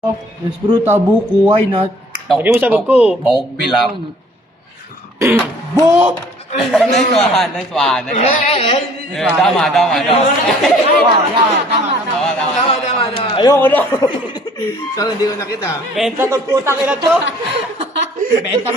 Yes bro, tabuko, why not? Lagyan mo sa bag ko. Bog bilap. Bok! Nice one, nice one. Tama. Ayoko na. Sana hindi ko nakita. Benta to putang ina to. Benta.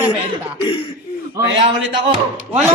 Kaya ulit ako. Wala!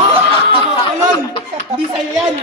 Ayun! Hindi sa'yo yan!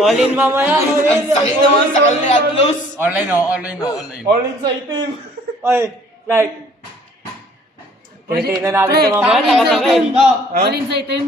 All in mamaya. Sakit naman sa kanya at loose! Online. All in sa itim. Oy, like. Pwede na natin sa mamaya. Tagal-tagal. All in sa itim.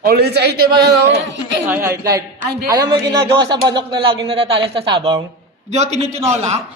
All in sa itim, ano? Ay, like. Ah, hindi. Alam mo yung ginagawa sa manok na laging natatalas sa sabong? Di ako tinitinola?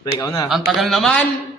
Pre, ikaw na. Ang tagal naman.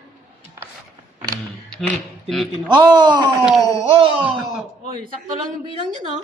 Tinitin. Oh! Oy, sakto lang yung bilang niya, no?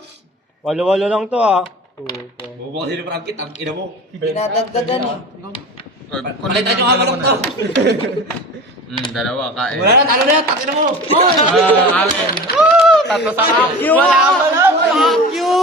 Walo-walo lang to ah. Bubukasin yung prangkit, ang ina mo. Pinatagdagan eh. Palitan yung hamalok to. Dalawa, kain. Wala na, talo na yan. Takin mo. Amin. Tatlo sa Wala. Fuck you.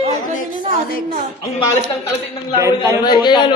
Ay, ganyan na, asin na. Ang malas ng talasin ng Benta yung puta.